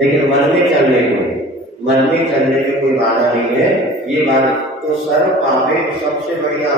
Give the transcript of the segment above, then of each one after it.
लेकिन मन में चलने की कोई बाधा नहीं है। ये बात तो सर्व पापे सबसे बढ़िया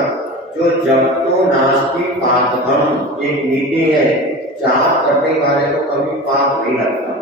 जो जब तो नास्ति पापम एक नीति है, चाह करने वाले को कभी पाप नहीं लगता।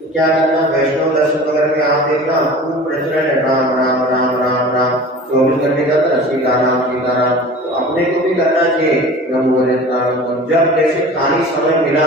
तो क्या करना, वैष्णव दर्शन वगैरह में आप देखना खूब प्रचलन है राम राम राम राम राम 24 घंटे जाता है सीताराम सीताराम। तो अपने को भी करना चाहिए नमो हरिद्वार। जब जैसे खाली समय मिला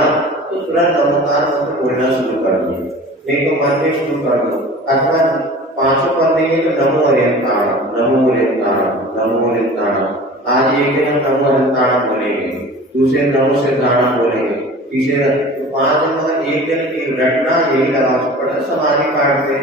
तो तुरंत नमोकार मंत्र बोलना शुरू कर दिए, नहीं तो मन में शुरू कर दो। अथवा 500 पद नहीं है तो नमो हरिद्वार नमो हरिद्वार नमो हरिद्वार। आज एक दिन हम नमो हरिद्वार बोलेंगे, दूसरे नमो सिद्धारा बोलेंगे, तीसरे 5 दिन मगर एक दिन की रटना यही लगा पड़ा समाधि पाठ में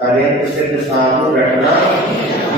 अरे सिद्ध साधु रटना।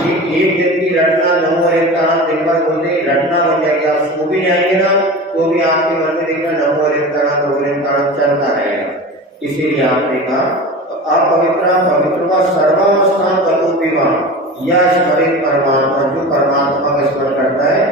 ये एक दिन की रटना नमो हरिद्वार दिन भर बोलते रटना बन जाएगी। आप सो भी जाएंगे ना तो भी आपके मन में देखना नमो हरिद्वार चलता रहेगा। इसीलिए आपने कहा अपवित्र पवित्र व सर्वावस्थान कलुपिवा यह स्मरित परमात्मा जो परमात्मा का स्मरण करता है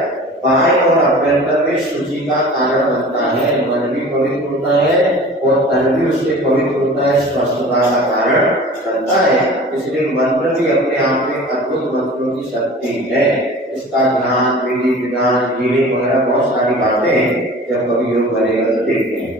बाह्य और अभ्यंतर में शुचि का कारण बनता है। मन भी पवित्र होता है और तन भी उससे पवित्र होता है, स्वस्थता का कारण बनता है। इसलिए मंत्र भी अपने आप में अद्भुत मंत्रों की शक्ति है। इसका ध्यान विधि विधान हीलिंग वगैरह बहुत सारी बातें जब कभी योग बनेगा तो देखते हैं।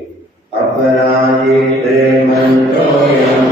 अपराजित मंत्रोयं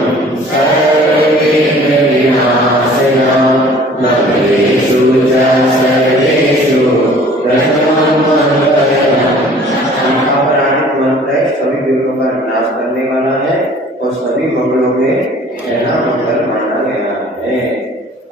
सर्वविघ्न विनाशनं नभेषु च सर्वेषु प्रथमं मंत्रम्। अपराजित मंत्र है, सभी विघ्नों का विनाश करने वाला है और सभी मंगलों में पहला मंगल माना गया है।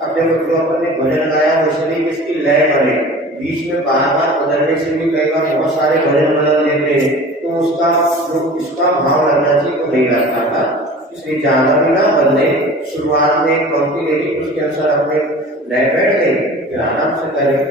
अब देखो जो अपने भजन गाया उसमें किसकी लय बने, बीच में बार बार बदलने से भी कई बार बहुत सारे भजन बदल देते हैं तो उसका जो इसका भाव लगना चाहिए वो नहीं लगता था। इसलिए ज्यादा भी ना बदले, शुरुआत में एक पंक्ति लेके उसके अनुसार अपने लय बैठ गए, फिर आराम से करें।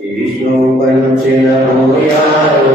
विष्णु पंच नमो यारो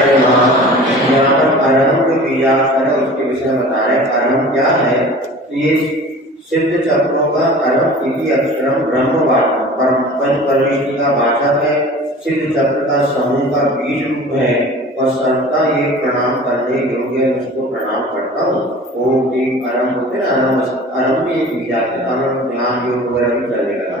सिद्ध चक्रों का अर्थ इति अक्षरम ब्रह्मवाचक पंचपरमेष्टि का वाचक है, सिद्ध चक्र का समूह का बीज रूप है और सर्वथा ये प्रणाम करने योग्य है, उसको प्रणाम करता हूँ। ओम टीम परम होते हैं, अरम भी एक बीजा है, अरम ध्यान योग वगैरह भी करने लगा।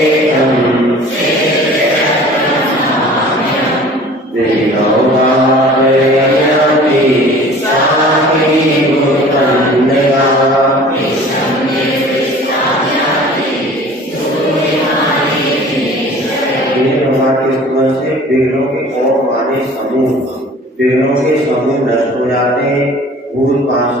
विघ्नों के समूह नष्ट हो जाते हैं। भूल पाप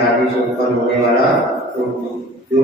आदि से उत्पन्न होने वाला तो जो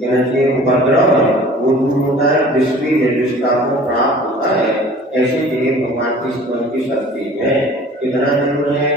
कहना चाहिए उपद्रव है वो दूर होता है, विश्वी निर्दिष्टता को प्राप्त होता है। ऐसे देव भगवान की स्मरण की शक्ति है। कितना जरूर है,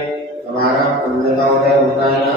हमारा पुण्य का उदय होता है ना,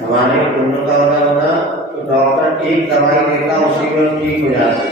हमारे पुण्य का उदय होना तो डॉक्टर एक दवाई देता उसी में ठीक हो जाते,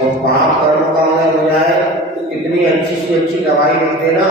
और पाप कर्म का उदय हो जाए तो इतनी अच्छी से अच्छी दवाई देते ना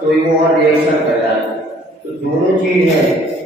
तो वो और रिएक्शन कर जाए। तो दोनों चीज है,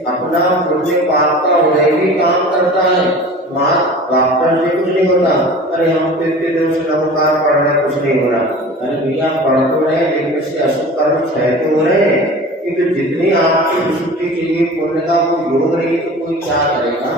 अपना पुण्य पाप का उदय भी काम करता है। वहाँ डॉक्टर से कुछ नहीं होता, अरे हम तो इतने दिनों से नमस्कार पढ़ रहे कुछ नहीं हो रहा। अरे भैया पढ़ तो रहे लेकिन इससे अशुभ कर्म क्षय तो हो रहे हैं, क्योंकि जितनी आपकी विशुद्धि चाहिए पुण्य का वो योग नहीं तो कोई क्या करेगा।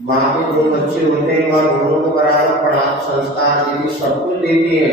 माँ के 2 बच्चे होते हैं, वह दोनों को बराबर पढ़ा संस्कार देती सब कुछ देती है।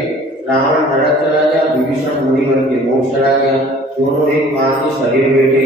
रावण नरक चला गया, विभीषण मुनि बन के मोक्ष चला गया, दोनों एक माँ के शरीर बेटे।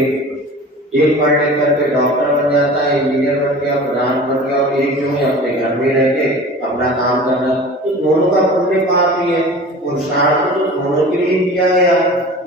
एक पढ़ लिख करके डॉक्टर बन जाता है, इंजीनियर बन गया, प्रधान बन गया, और एक जो है अपने घर में रह के अपना काम करना। तो दोनों का पुण्य पाप ही है, पुरुषार्थ तो दोनों के लिए किया गया।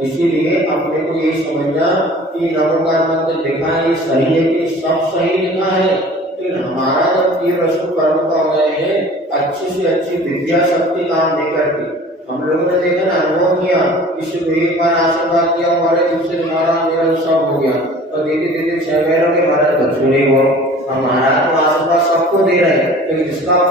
इसीलिए अपने को ये समझना कि नमोकार मंत्र लिखा है सही है कि सब सही लिखा है। फिर हमारा जब ये रसू कर्म का उदय है, अच्छी से अच्छी विद्या शक्ति काम नहीं करती, हम लोगों ने देखा ना, अनुभव किया, किसी को एक बार आशीर्वाद किया हमारे दूसरे महाराज मेरा सब हो गया, और देते देते 6 महीनों के महाराज बच्चों नहीं हुआ। हमारा तो आशीर्वाद सबको दे रहे हैं, लेकिन जिसका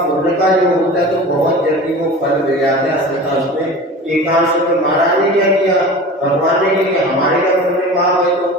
पुण्य का जो होता है तो बहुत जल्दी वो फल दे जाते हैं। असलता उसमें एकांश में महाराज ने क्या किया, भगवान ने क्या किया, हमारे का पुण्य पाप है तो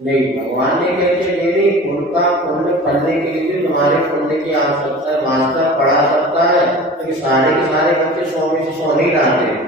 नहीं, भगवान ने क्या किया, नहीं उनका पुण्य फलने के लिए तुम्हारे पुण्य की आवश्यकता है। मास्टर पढ़ा सकता है लेकिन सारे के सारे बच्चे 100 में से 100 नहीं लाते।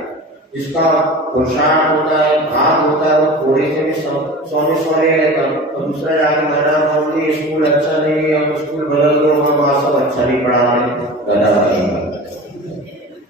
जिसका पुरुषार्थ होता है, भाग होता है, वो थोड़े से भी 100 में 100 नहीं लेता, और दूसरा जाके मना बोलती स्कूल अच्छा नहीं है, हम स्कूल बदल दो, हम वहां सब अच्छा नहीं पढ़ाते, गधा बनेगा।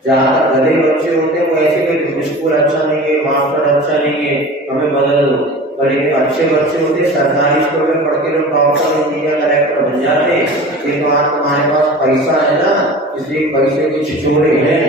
जहाँ गधे बच्चे होते हैं वो ऐसे कहते स्कूल अच्छा नहीं है, मास्टर अच्छा नहीं है, हमें बदल दो। पर एक अच्छे बच्चे होते सरकारी स्कूल में पढ़ के लोग डॉक्टर, इंजीनियर, कलेक्टर बन जाते। एक बार तुम्हारे पास पैसा है ना, इसलिए पैसे के छिछोरे हैं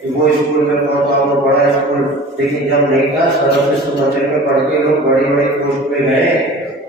कि वो स्कूल में पहुंचा, वो बड़ा स्कूल, लेकिन जब नहीं था सरल से सुनचर में पढ़ के लोग बड़े बड़े पोस्ट पे गए।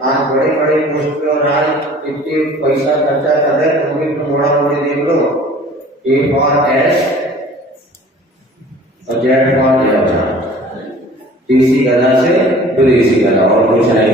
आज बड़े बड़े पोस्ट पे और आज इतने पैसा खर्चा कर रहे, तुम भी मोड़ा मोड़ी देख लो, ए फॉर एस और जेड फॉर जेड, देसी गधा से विदेशी गधा, और कुछ नहीं।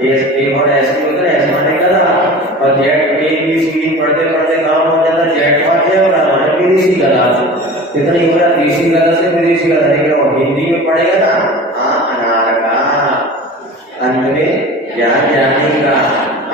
ए फॉर एस की होता है, एस माने गधा, और जेड ABCD पढ़ते पढ़ते काम हो जाता, जेड फॉर जेड माने विदेशी गधा। कितना ही हो रहा, देसी गधा से विदेशी गधा, लेकिन और हिंदी में पढ़ेगा ना, अनार का, अंत में ज्ञान ज्ञानी का,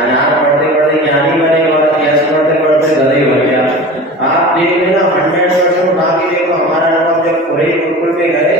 अनार पढ़ते पढ़ते ज्ञानी बनेगा, और यस पढ़ते पढ़ते गधे बन गया। आप देख लेना 100% उठा के देखो, हमारा अनुभव जब खुरई गुरुकुल में गए,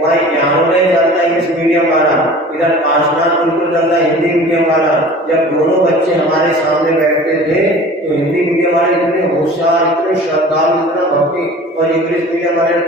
वहाँ ज्ञानोदय चलता इंग्लिश मीडियम वाला, इधर पांचनाथ गुरुकुल चलता हिंदी मीडियम वाला। जब दोनों बच्चे हमारे सामने बैठते थे तो हिंदी मीडियम वाले इतने होशियार, इतने श्रद्धालु, इतना भक्ति, और इंग्लिश मीडियम वाले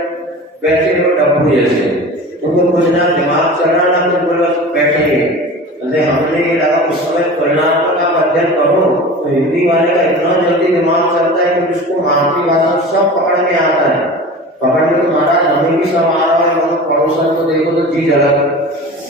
बैठे थे डब्बू जैसे, उनको कुछ ना दिमाग चल रहा ना, तो बस बैठेंगे। हमने ये लगा उस समय तुलनात्मक का अध्ययन करो तो हिंदी वाले का इतना जल्दी दिमाग चलता है कि उसको मातृभाषा सब पकड़ में आता है। पकड़ में तो महाराज हमें भी सब आ रहा है, मतलब पड़ोसन को देखो तो जी जगह,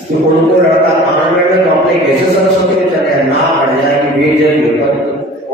तो उनको लड़का कॉन्वेंट में तो अपने कैसे सरस्वती में चले ना बढ़ जाएगी, बेजती होगा,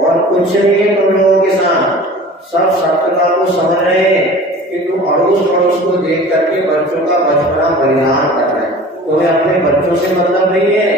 और कुछ नहीं है तुम लोगों के साथ, सब सत्यता को समझ रहे हैं कि तुम अड़ोस पड़ोस को देख करके बच्चों का बचपना बलिदान कर रहे हैं। तुम्हें अपने बच्चों से मतलब नहीं है,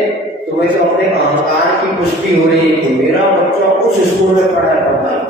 तुम्हें से अपने अहंकार की पुष्टि हो रही है कि मेरा बच्चा उस स्कूल में पढ़ा है,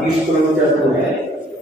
20 किलोमीटर दूर है।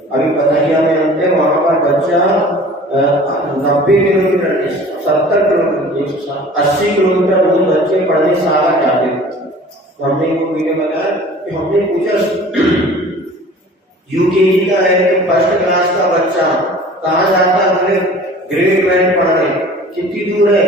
अभी पता में अंत है, वहां पर बच्चा 90 किलोमीटर, 70 किलोमीटर, 80 किलोमीटर दूर बच्चे पढ़ने सागर जाते थे। तो हमने वीडियो बनाया कि हमने पूछा UKG का है कि फर्स्ट क्लास का बच्चा कहाँ जाता है, बोले ग्रेड 12 पढ़ने, कितनी दूर है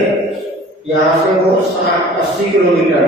यहाँ से, वो 60-80 किलोमीटर,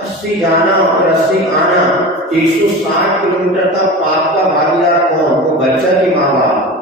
80 जाना और 80 आना, 160 किलोमीटर का पाप का भागीदार कौन, वो बच्चा की माँ बाप।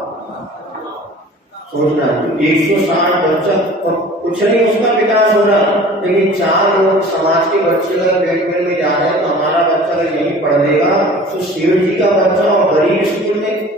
सोचना 160 बच्चा तो कुछ नहीं उसका विकास हो रहा, लेकिन 4 लोग समाज के बच्चे अगर ग्रेड में जा रहे हैं तो हमारा बच्चा अगर यही पढ़ लेगा तो सेठ जी का बच्चा और गरीब स्कूल में,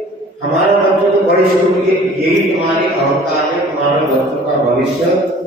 हमारा बच्चा तो बड़े स्कूल के, यही तुम्हारे अहंकार ने तुम्हारे बच्चों का भविष्य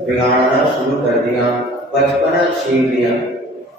बिगाड़ना शुरू कर दिया, बचपना छीन लिया।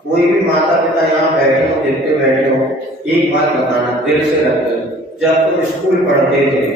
कोई भी माता पिता यहाँ बैठे हो, जितने बैठे हो, एक बात बताना दिल से रखते, जब तुम स्कूल पढ़ते थे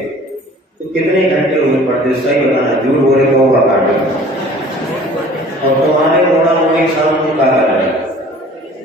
तो कितने घंटे रोज पढ़ते, सही बताना, झूठ बोले को काटे, और तुम्हारे मोड़ा मोड़ी शाम को क्या कर रहे,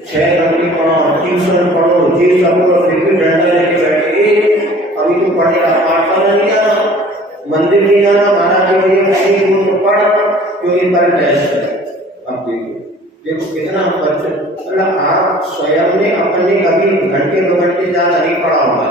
6 घंटे पढ़ो, ट्यूशन पढ़ो, जी सब फिर भी डंडा लेके बैठे, अभी तो पढ़ेगा, पाठशाला नहीं जाना, मंदिर नहीं जाना, महाराज जी नहीं तो पढ़, क्योंकि पर टेस्ट है। अब देखो कितना बच्चे, मतलब आप स्वयं ने अपने कभी घंटे 2 घंटे ज्यादा नहीं पढ़ा होगा,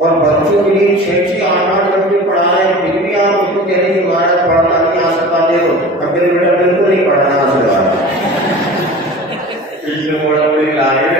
और बच्चों के लिए 6-8 घंटे पढ़ा रहे, फिर भी आप उसको कह रहे हैं महाराज पढ़ता नहीं, आशीर्वाद दे दो, अब मेरे बेटा बिल्कुल नहीं पढ़ना, आशीर्वाद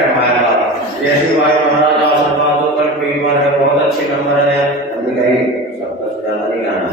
हमारे पास ऐसी बात, महाराज आशीर्वाद दो, कल पेपर है, बहुत अच्छे नंबर है, हमने कही सबका ज्यादा नहीं लाना,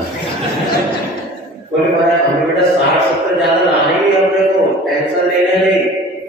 बोले महाराज हमें बेटा 60-70 ज्यादा लाने ही, अपने को टेंशन लेने नहीं,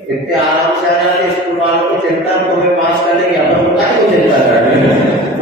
इतने आराम से आ जाते, स्कूल वालों को चिंता, तुम्हें पास कर लेंगे, अपने को क्या चिंता करनी,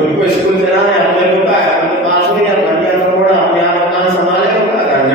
उनको स्कूल चलाना है, अपने को क्या है, अपने पास में या बढ़िया थोड़ा अपने आप मकान संभाले हो, क्या करना,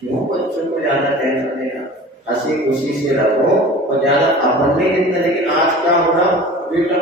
क्यों बच्चों को ज्यादा टेंशन लेना, हंसी खुशी से रहो और ज्यादा अपन नहीं देते। लेकिन आज क्या हो रहा बेटा,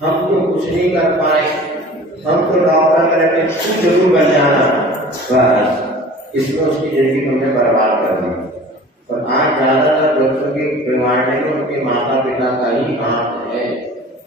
हम तो कुछ नहीं कर पाए, हम तो डॉक्टर कहते हैं तू जरूर बन जाना, बस इसमें उसकी जिंदगी हमने बर्बाद कर दी। और आज ज्यादातर बच्चों के बिगाड़ने में उनके माता पिता का ही हाथ है।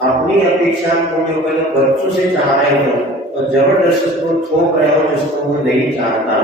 अपनी अपेक्षा को जो पहले बच्चों से चाह रहे हो और जबरदस्ती उसको थोप रहे हो जिसको वो नहीं चाहता,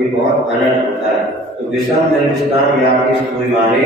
ये बहुत अनर्थ होता है। तो विषम निर्दिष्टान या इस कोई वाले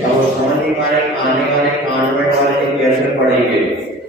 या वो समझ नहीं पा रहे आने वाले कॉन्वेंट वाले कैसे पढ़ेंगे।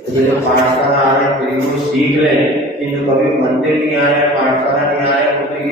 तो जो पाठशाला आ रहे फिर वो सीख लें, किन्तु कभी मंदिर नहीं आ रहे, पाठशाला नहीं आ रहे, तो ये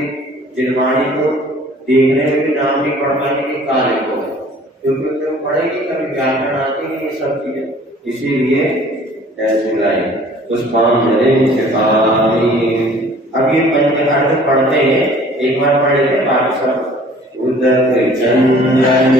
जिलवाणी को देखने में भी नाम नहीं पड़ पाएंगे कि काले को, क्योंकि उनको पढ़ेगी कभी व्याकरण आती है ये सब चीजें। इसीलिए अब ये पंचकांड पढ़ते हैं, एक बार पढ़ लेते हैं, बाकी सब उदक चंदन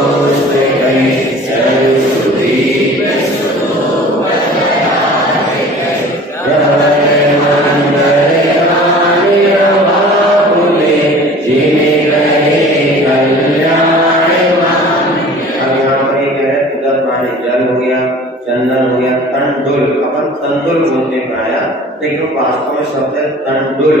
तंदुल पुष्प तंदुल बोलते प्राया, लेकिन वास्तव में शब्द है तंडुल,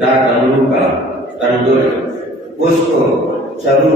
डमरू का तंडुल। पुष्प, चरु,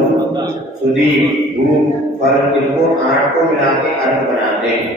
सुदीप, धूप, फल, इनको 8 को मिला के अर्घ बनाते हैं।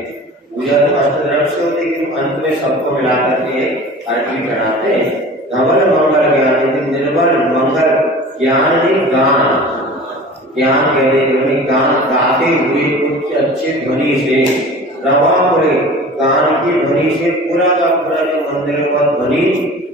पूजा तो अष्टद्रव्य से होती है, लेकिन अंत में सबको मिला करके अर्घ भी बनाते हैं। धवल मंगल ज्ञान, निर्बल मंगल ज्ञान नहीं गान, ज्ञान कहते हैं गान गाते हुए कुछ अच्छे ध्वनि से, रवा पूरे गान की ध्वनि से पूरा का पूरा जो मंदिरों का ध्वनि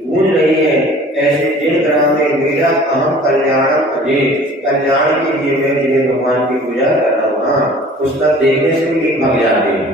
गूंज रही है। ऐसे जिन ग्राम में मेरा अहम कल्याण अजय, कल्याण के लिए मैं जिन्हें भगवान की पूजा कर रहा हूँ, हाँ पुस्तक देखने से भी भाग जाते हैं।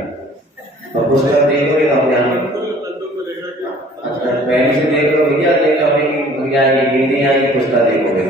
और पुस्तक देखोगे तो भाग जाएंगे। अच्छा पहले से देख लो भैया, देख लो भैया ये नहीं आएगी, पुस्तक देखोगे।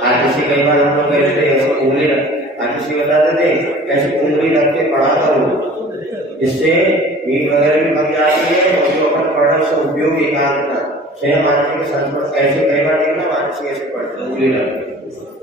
आज किसी कई बार हम लोग कहते थे उंगली रख, आज किसी बताते थे ऐसे उंगली रख के पढ़ा करो, इससे नींद वगैरह भी भाग जाती है और जो अपन पढ़ा उसका उपयोग एकाग्रता स्वयं मानसिक संपर्क। ऐसे कई बार देखना मानसिक ऐसे पढ़ते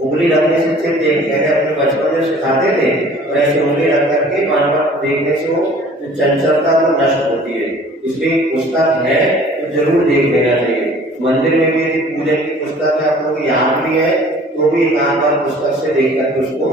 उंगली रखने से सिर्फ देख अपने बचपन में सिखाते थे, और ऐसे उंगली रख करके बार बार देखने से वो चंचलता वो नष्ट होती है। इसलिए पुस्तक है तो जरूर देख लेना चाहिए। मंदिर में भी पूजन की पुस्तक है, आप लोग याद भी है तो भी एक आध बार पुस्तक से देख करके उसको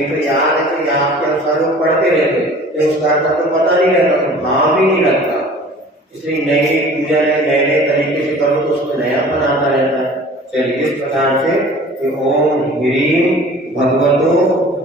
एक याद है तो याद के अनुसार वो पढ़ते रहते, तो उसका अर्थ तो पता नहीं रहता, तो भाव भी नहीं लगता। इसलिए नई पूजा नए नए तरीके से करो तो उसमें नयापन आता रहता है। चलिए इस प्रकार से ओम ह्रीम भगवतो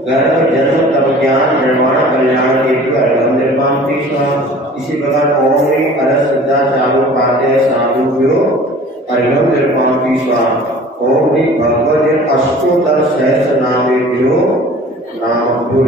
गर्भ जन्म तप ज्ञान निर्माण कल्याण हेतु अर्घम निर्माण तीसरा। इसी प्रकार ओम ह्रीम अरस सिद्धा चालू पाते साधुभ्यो अर्घम निर्माण तीसरा। ओम ह्रीम भगवत अष्टोत्तर सहस्र नामेभ्यो नामभ्यो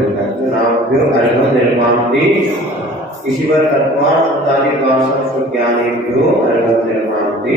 अर्घम निर्माण तीसरा। इसी पर ज्ञानेभ्यो अर्घम निर्माणति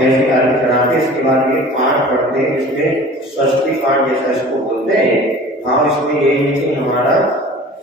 ऐसे अर्घ चढ़ाते। इसके बाद ये पाठ पढ़ते हैं, इसमें स्वस्ति पाठ जैसा इसको बोलते हैं। हाँ इसमें यही है कि हमारा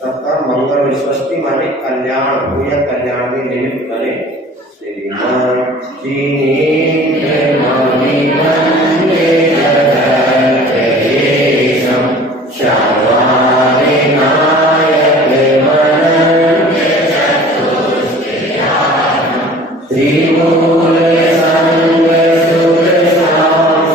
सबका मंगल, स्वस्ति माने कल्याण हो या कल्याण में निमित्त करे।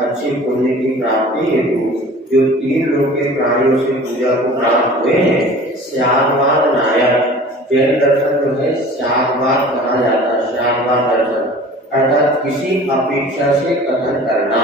अच्छी पुण्य की प्राप्ति हेतु जो 3 लोक के प्राणियों से पूजा को प्राप्त हुए हैं, श्यामवाद नायक जैन दर्शन जो है श्यामवाद कहा जाता है। श्यामवाद दर्शन अर्थात किसी अपेक्षा से कथन करना।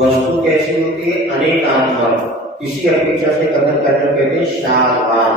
वस्तु कैसी होती है? अनेकात्मक, किसी अपेक्षा से कथन करना कहते हैं श्यामवाद।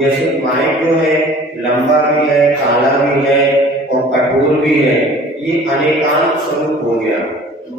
जैसे माइक जो है लंबा भी है, काला भी है और कठोर भी है, ये अनेकांत स्वरूप हो गया।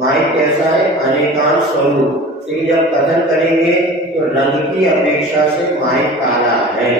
माइक कैसा है? अनेकांत स्वरूप। लेकिन जब कथन करेंगे तो रंग की अपेक्षा से माइक काला है,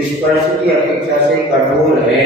स्पर्श की अपेक्षा से कठोर है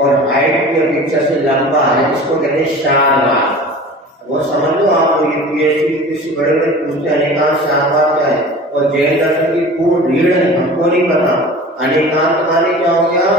और हाइट की अपेक्षा से लंबा है। इसको कहते हैं श्यामवाद। वो समझ लो आप, ये किसी बड़े बड़े पूछते अनेकांत श्यामवाद क्या है, और जैन दर्शन की पूर्ण रीढ़ हमको नहीं पता। अनेकांत माने क्या हो गया?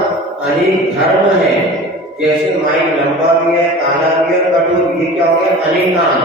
अनेक धर्म है, जैसे माइक लंबा भी है, काला भी है, कठोर, ये क्या हो गया? अनेकांत।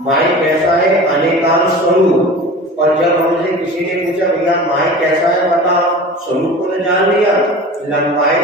माइक कैसा है? अनेकांत स्वरूप। और जब हमसे किसी ने पूछा भैया माइक कैसा है बताओ, स्वरूप को तो जान लिया, लंबाई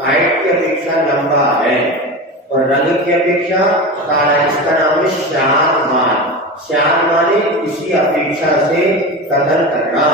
हाइट की अपेक्षा लंबा है और रंग की अपेक्षा काला। इसका नाम है श्यामवान। श्याम माने किसी अपेक्षा से कदर करना।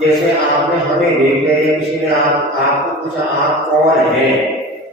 जैसे आपने हमें देख लिया, किसी ने आपको पूछा आप कौन है,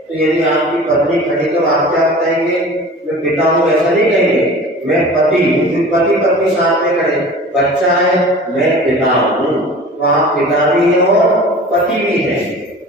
तो यदि आपकी पत्नी खड़ी तो आप क्या बताएंगे? मैं पिता हूँ, ऐसा नहीं कहेंगे। मैं पति हूँ, पति पत्नी साथ में खड़े। बच्चा है, मैं पिता हूँ, तो आप पिता भी है और पति भी है,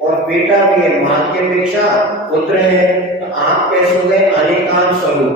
और बेटा भी है, मां की अपेक्षा पुत्र है। तो आप कैसे हो गए? अनेकांत स्वरूप।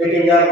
लेकिन जब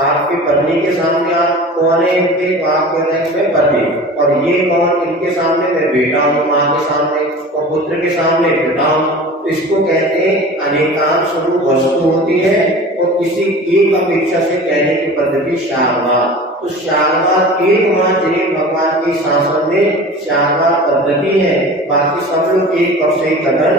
आपकी पत्नी के सामने आप कौन है इनके, तो आप कह रहे हैं मैं पति, और ये कौन? इनके सामने मैं बेटा हूँ, माँ के सामने, और पुत्र के सामने पिता हूँ। तो इसको कहते हैं अनेकांत स्वरूप वस्तु होती है और किसी एक अपेक्षा से कहने की पद्धति शार्वाद। तो शार्वाद एकमात्र जिन्हें भगवान के शासन में शार्वाद पद्धति है, बाकी सब लोग एक पक्ष से कथन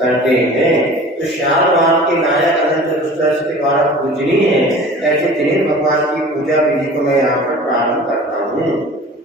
करते हैं। तो शार्वाद के नायक अनंत चतुर्दश के द्वारा पूजनीय है, ऐसे जिन्हें भगवान की पूजा विधि को मैं यहाँ पर प्रारंभ करता हूँ।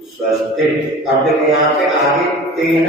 स्वस्ति। अब देखो यहाँ पे आगे तीन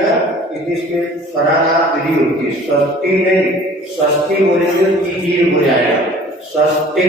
इसके फरागात विधि होती है। स्वस्ति नहीं, स्वस्ति बोलेंगे दीर्घ हो जाएगा। स्वस्ति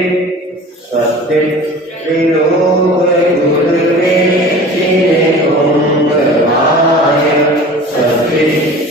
स्वस्ति त्रिलोक गुरुवे चिरंगवाय स्वस्ति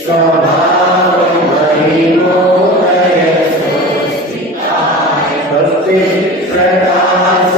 स्वभाव महिमोदय स्वस्ति प्रकाश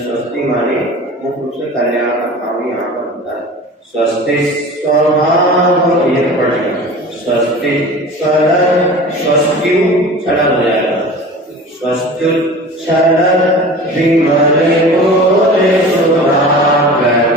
स्वस्ति माने मुख्य रूप से कल्याण का भाव यहाँ पर होता है। स्वस्ति स्वभाव ये पढ़ेगा। स्वस्ति सरल स्वस्ति छलन हो जाएगा। स्वस्ति छलन विमल बोले सुभागवाय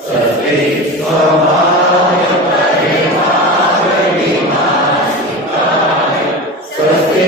स्वस्ति स्वभाव स्वस्ति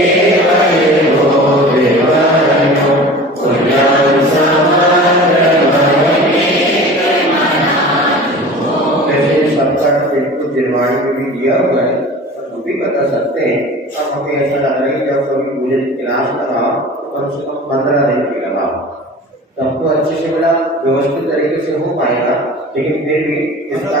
सबको अच्छे से बड़ा व्यवस्थित तरीके से हो पाएगा। लेकिन फिर भी इसका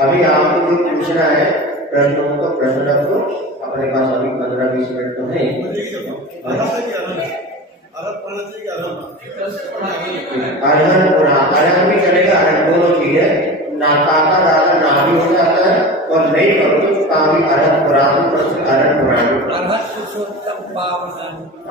अभी आपको जो पूछना है प्रश्नों को प्रश्न रखो अपने पास। अभी 15-20 मिनट तो है। अरहन भी चलेगा, अरहन दोनों चीजें ना काका राजा ना भी हो जाता है और नहीं करो तो काफी अरहन पुरातन प्रश्न अरहन पुरानी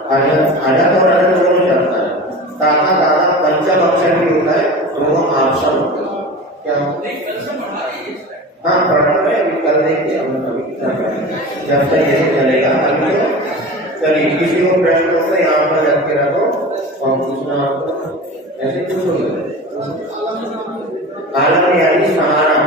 अरहन और अरहन दोनों चलता है। काका दादा पंचम अक्षर भी होता है, दोनों ऑप्शन होता है। क्या हाँ पढ़ना है, अभी कर देंगे हम कभी जब तक ये चलेगा। चलिए किसी को प्रश्न हो तो यहाँ पर रख के रखो और पूछना आपको ऐसे पूछोगे। आलम यानी सहारा।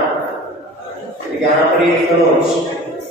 यहाँ पर ये सुनो,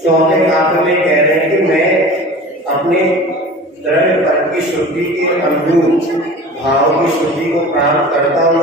चौथे काव्य में कह रहे हैं कि मैं अपने दृढ़ पर की शुद्धि के अनुरूप भाव की शुद्धि को प्राप्त करता हूँ।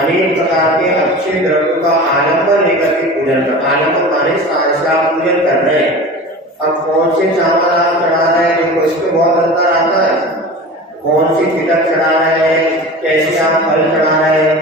अनेक प्रकार के अच्छे द्रव्यों का आलम्बन लेकर के पूजन कर। आलम्बन माने सारा पूजन कर रहे हैं। अब कौन से चावल आप चढ़ा रहे हैं, देखो इसमें बहुत अंतर आता है। कौन सी तिलक चढ़ा रहे हैं, कैसे आप फल चढ़ा रहे हैं,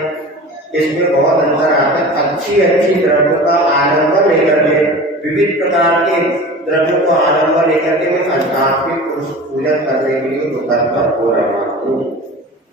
इसमें बहुत अंतर आता है। अच्छी अच्छी द्रव्यों का आलंबन लेकर के, विविध प्रकार के द्रव्यों को आलंबन लेकर के मैं आध्यात्मिक पूजन करने के लिए तत्पर हो रहा हूँ।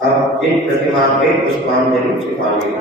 अब जिन प्रतिमा पे पुष्पांजलि छिपाएंगे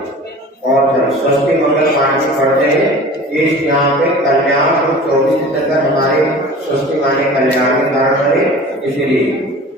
और जब स्वस्ति मंगल पाठ में पढ़ते हैं, ये यहाँ पे कल्याण और 24 तक हमारे स्वस्ति माने कल्याण में कारण बने, इसलिए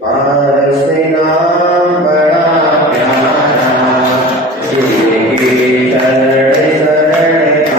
पारस नाम बड़ा प्यारा, जिनके शरण शरण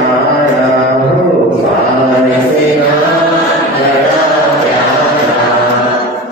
आया हो। पारस नाम बड़ा प्यारा,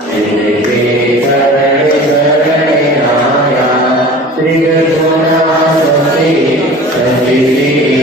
जिनके शरण शरण आया। श्री गुरुनाथी सती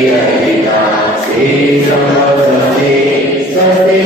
अहिता श्री समवती सती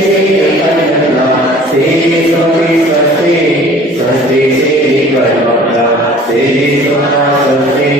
कन्या श्री सोमी सती सती श्री कन्या श्री सोमावती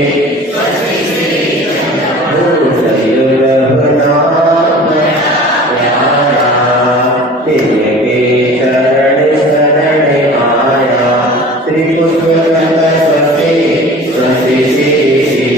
सती श्री कन्या सती रघुनाथ प्यारा, तिनके शरण शरण आया। श्री पुष्पगंधा सती सती श्री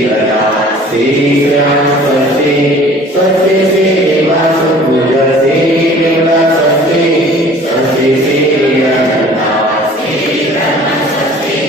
कन्या श्री रामपति सती श्री वासुदेव श्री विमला सती सती श्री अनंता श्री ब्रह्म सती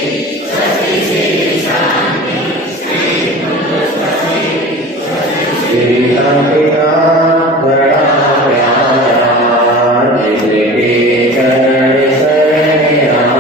सती श्री शांति श्री पुष्पति श्री अंबिका बड़ा प्यारा, जिनके शरण शरण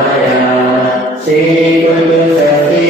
आया। श्री गुरु सती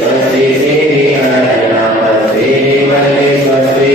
सती श्री हरिनाम श्री बलिपति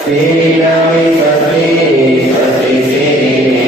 श्री नवी सती सती श्री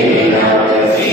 नीलावती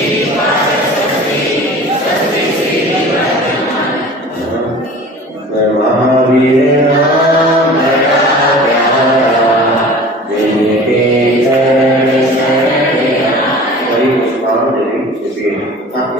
महावीर नाम बड़ा प्यारा, जिनके शरण शरण आया।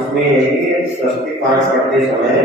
इसमें है कि स्वस्ति पाठ पढ़ते समय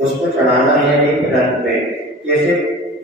उसको चढ़ाना है एक रथ पे, जैसे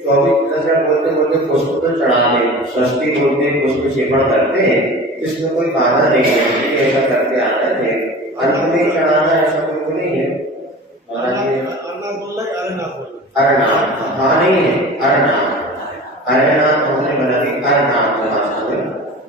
24 बोलते बोलते पुष्प तो चढ़ा दे, स्वस्ति बोलते पुष्प सेवन करते हैं, इसमें कोई बाधा नहीं है, ऐसा करते आता है। अंत में चढ़ाना ऐसा बिल्कुल नहीं है। अरनाथ हाँ नहीं है, अरनाथ अरनाथ हमने बना दी, अरनाथ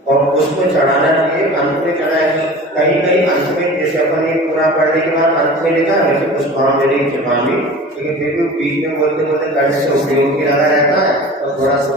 और पुष्प चढ़ाना चाहिए अंत में चढ़ाए। कहीं कहीं अंत में, जैसे अपन ये पूरा पढ़ने के बाद अंत में लिखा है वैसे पुष्पांजलि छिपानी, लेकिन फिर भी बीच में बोलते बोलते करने से उपयोगी लगा रहता है तो थोड़ा सा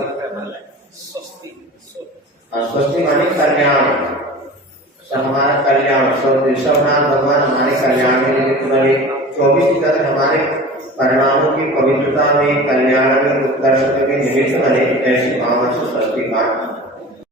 स्वस्ति माने कल्याण, हमारा कल्याण ऋषभनाथ भगवान हमारे कल्याण में, लेकिन पूरे 24 तक हमारे परिणामों की पवित्रता में, कल्याण में, उत्कर्ष में निमित्त बने, ऐसी भावना से स्वस्ति पाठ